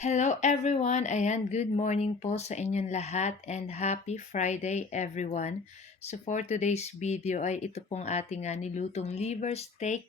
Hello everyone! Ayan, good morning po sa inyong lahat and happy Friday everyone. So for today's video ay ito pong ating nilutong liver steak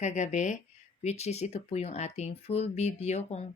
kagabi, which is ito po yung ating full video kung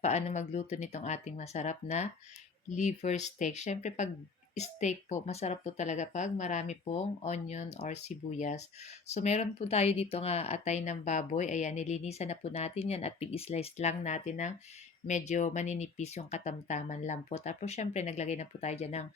paano magluto nitong ating masarap na liver steak. Siyempre pag steak po, masarap po talaga pag marami pong onion or sibuyas. So meron po tayo dito nga atay ng baboy. Ayan, nilinisan na po natin yan at pig-slice lang natin ng medyo maninipis yung katamtaman lang po. Tapos syempre naglagay na po tayo dyan ng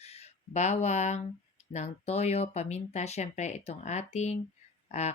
bawang, ng toyo, paminta, syempre itong ating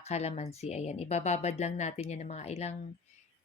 kalamansi. Ayan, ibababad lang natin yan ng mga ilang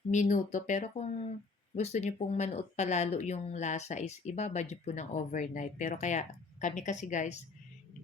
minuto. Pero kung gusto niyo pong manuot palalo yung lasa is ibabad niyo po ng overnight. Pero kaya kami kasi guys,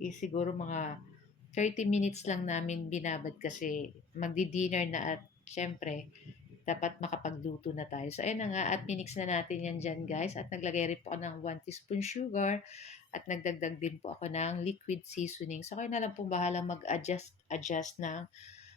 is siguro mga 30 minutes lang namin binabad kasi magdi-dinner na at syempre dapat makapagluto na tayo. So, ayun na nga at minix na natin yan dyan guys at naglagay rin po ako ng 1 teaspoon sugar at nagdagdag din po ako ng liquid seasoning. So, kayo na lang pong bahala mag-adjust ng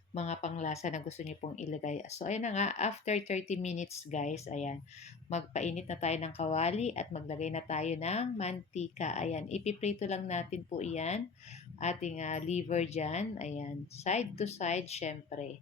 mga panglasa na gusto niyo pong ilagay. So, ayun na nga, after 30 minutes guys, ayan, magpainit na tayo ng kawali at maglagay na tayo ng mantika. Ayan, ipiprito lang natin po iyan, ating liver dyan. Ayan, side to side syempre.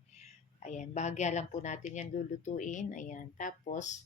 Ayan, bahagya lang po natin yan lulutuin. Ayan, tapos,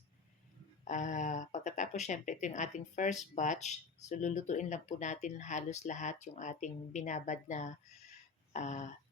pagkatapos syempre ito yung ating first batch. So, lulutuin lang po natin halos lahat yung ating binabad na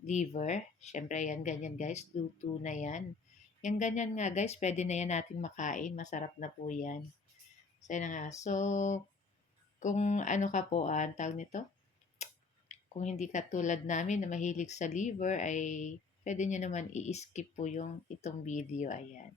liver. Siyempre, yan, ganyan guys. Luto na yan. Yung ganyan nga guys, pwede na yan natin makain. Masarap na po yan. So, yan na nga. So, kung ano ka po, tawag nito? Kung hindi ka tulad namin na mahilig sa liver, ay pwede nyo naman i-skip po yung itong video. Ayan.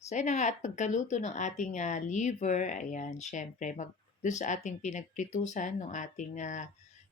So, yan na nga. At pagkaluto ng ating liver, ayan, syempre, dun sa ating pinagpritusan ng ating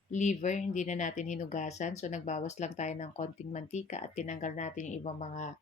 liver, hindi na natin hinugasan. So, nagbawas lang tayo ng konting mantika at tinanggal natin yung ibang mga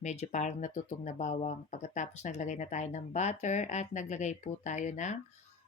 medyo parang natutong na bawang. Pagkatapos naglagay na tayo ng butter at naglagay po tayo ng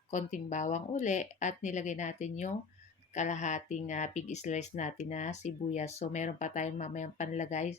konting bawang uli at nilagay natin yung kalahating pig slice natin na sibuyas. So, meron pa tayong mamayang panlagay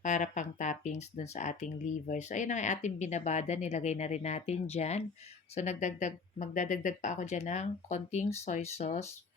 para pang toppings dun sa ating liver. So, ayun ang ating binabada. Nilagay na rin natin dyan. So, magdadagdag pa ako dyan ng konting soy sauce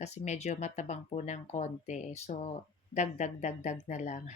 kasi medyo matabang po ng konti. So, dagdag na lang.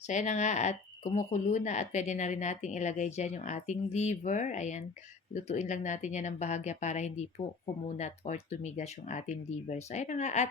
So, ayan na nga at kumukulo na at pwede na rin natin ilagay dyan yung ating liver. Ayan, lutuin lang natin yan ng bahagya para hindi po kumunat or tumigas yung ating liver. So, ayan na nga at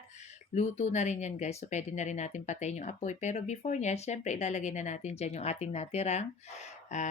luto na rin yan guys. So, pwede na rin natin patayin yung apoy. Pero before niya, syempre ilalagay na natin dyan yung ating natirang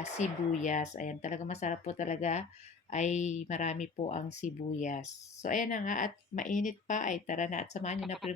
sibuyas. Ayan, talaga masarap po talaga ay marami po ang sibuyas. So, ayan na nga at mainit pa ay tara na at samahan nyo na po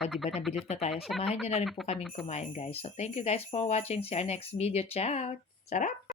o, di ba, nabilit na tayo. Samahan niyo na rin po kaming kumain, guys. So, thank you guys for watching. See you next video. Ciao! Sarap!